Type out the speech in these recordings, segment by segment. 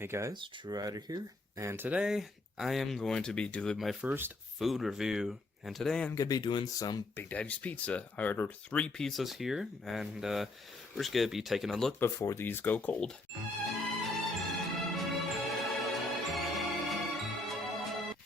Hey guys, True Rider here, and today I am going to be doing my first food review. And today I'm going to be doing some Big Daddy's Pizza. I ordered 3 pizzas here, and we're just going to be taking a look before these go cold.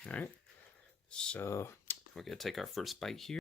Alright, so we're going to take our first bite here.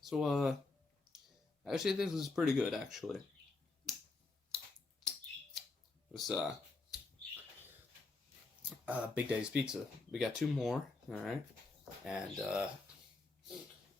So, actually this is pretty good, actually. This, Big Daddy's Pizza. We got 2 more, alright? And,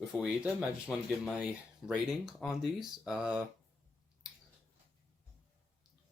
before we eat them, I just want to give my rating on these. On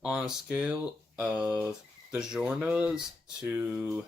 a scale of DiGiorno's to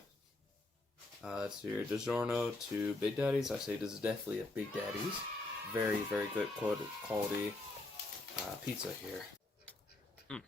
DiGiorno to Big Daddy's, I say this is definitely a Big Daddy's. Very, very good quality pizza here.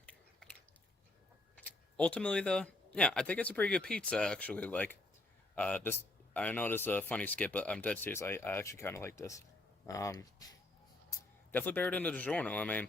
Ultimately, though, yeah, I think it's a pretty good pizza, actually. Like, this, I know this is a funny skit, but I'm dead serious. I actually kind of like this. Definitely better than the DiGiorno. I mean,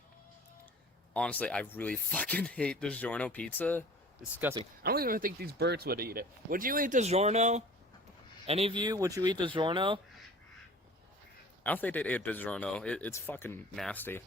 honestly, I really fucking hate DiGiorno pizza. It's disgusting. I don't even think these birds would eat it. Would you eat DiGiorno? Any of you? Would you eat DiGiorno? I don't think they'd eat DiGiorno. It's fucking nasty.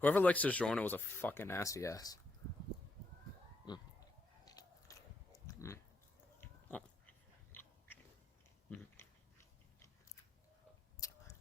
Whoever likes DiGiorno is a fucking nasty ass.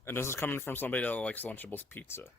And this is coming from somebody that likes Lunchables pizza.